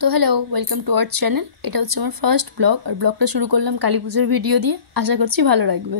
তো hello, welcome to our channel. এটা হচ্ছে আমার ফার্স্ট ব্লগ, আর ব্লগটা শুরু করলাম কালী পুজোর ভিডিও দিয়ে। আশা করছি ভালো লাগবে।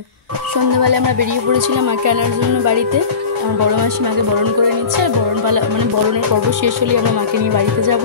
সন্ধ্যাবেলায় আমরা বেরিয়ে পড়েছিলাম মাকে আনার জন্য বাড়িতে। আমার বড় মাসি মাকে বরণ করে নিচ্ছে, আর বরণপালা বরণের পর্ব শেষ হলেই আমরা মাকে নিয়ে বাড়িতে যাব।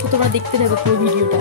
তো তোমরা দেখতে থাকো পুরো ভিডিওটা।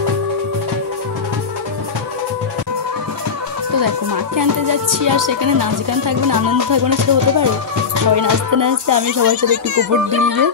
তো দেখো, মাকে আনতে যাচ্ছি, আর সেখানে নাচ গান থাকবে না, আনন্দ থাকবে না, সেটা হতে পারে? সবাই নাচতে নাচতে আমি সবার সাথে একটু কোপর দিলে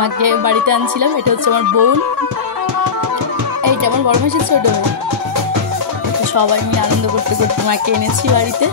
মাকে বাড়িতে আনছিলাম। এটা হচ্ছে আমার বোন, এইটা আমার বড় মাসির ছোট মেয়ে। সবাই মিলে আনন্দ করতে করতে মাকে এনেছি বাড়িতে।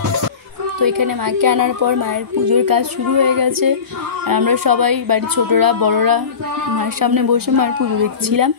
তো এখানে মাকে আনার পর মায়ের পুজোর কাজ শুরু হয়ে গেছে, আর আমরা সবাই বাড়ির ছোটরা বড়রা মায়ের সামনে বসে মায়ের পুজো দেখছিলাম।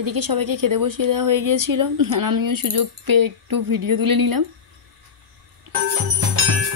এদিকে সবাইকে খেতে বসিয়ে দেওয়া হয়ে গিয়েছিল, আর আমিও সুযোগ পেয়ে একটু ভিডিও তুলে নিলাম।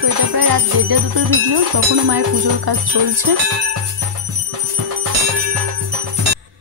তো এটা প্রায় রাত 1:30-2টোর ভিডিও, তখনও মায়ের পুজোর কাজ চলছে।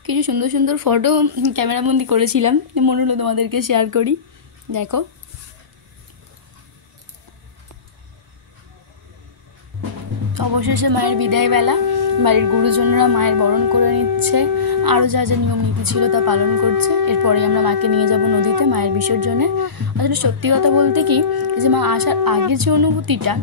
কিছু সুন্দর সুন্দর ফটো ক্যামেরাবন্দি করেছিলাম, মনে হলো তোমাদেরকে শেয়ার করি। দেখো, অবশেষে মায়ের বিদায় বেলা। বাড়ির গুরুজনরা মায়ের বরণ করে নিচ্ছে, আরও যা যা নিয়ম নীতি ছিল তা পালন করছে। এরপরে আমরা মাকে নিয়ে যাব নদীতে মায়ের বিসর্জনে। আসলে সত্যি কথা বলতে কি, যে মা আসার আগের যে অনুভূতিটা,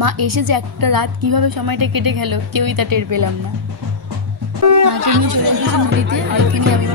মা এসে যে একটা রাত কীভাবে সময়টা কেটে গেল কেউই তা টের পেলাম না। মাকে নিয়ে চলে এসেছি নদীতে, আর এখানে আমি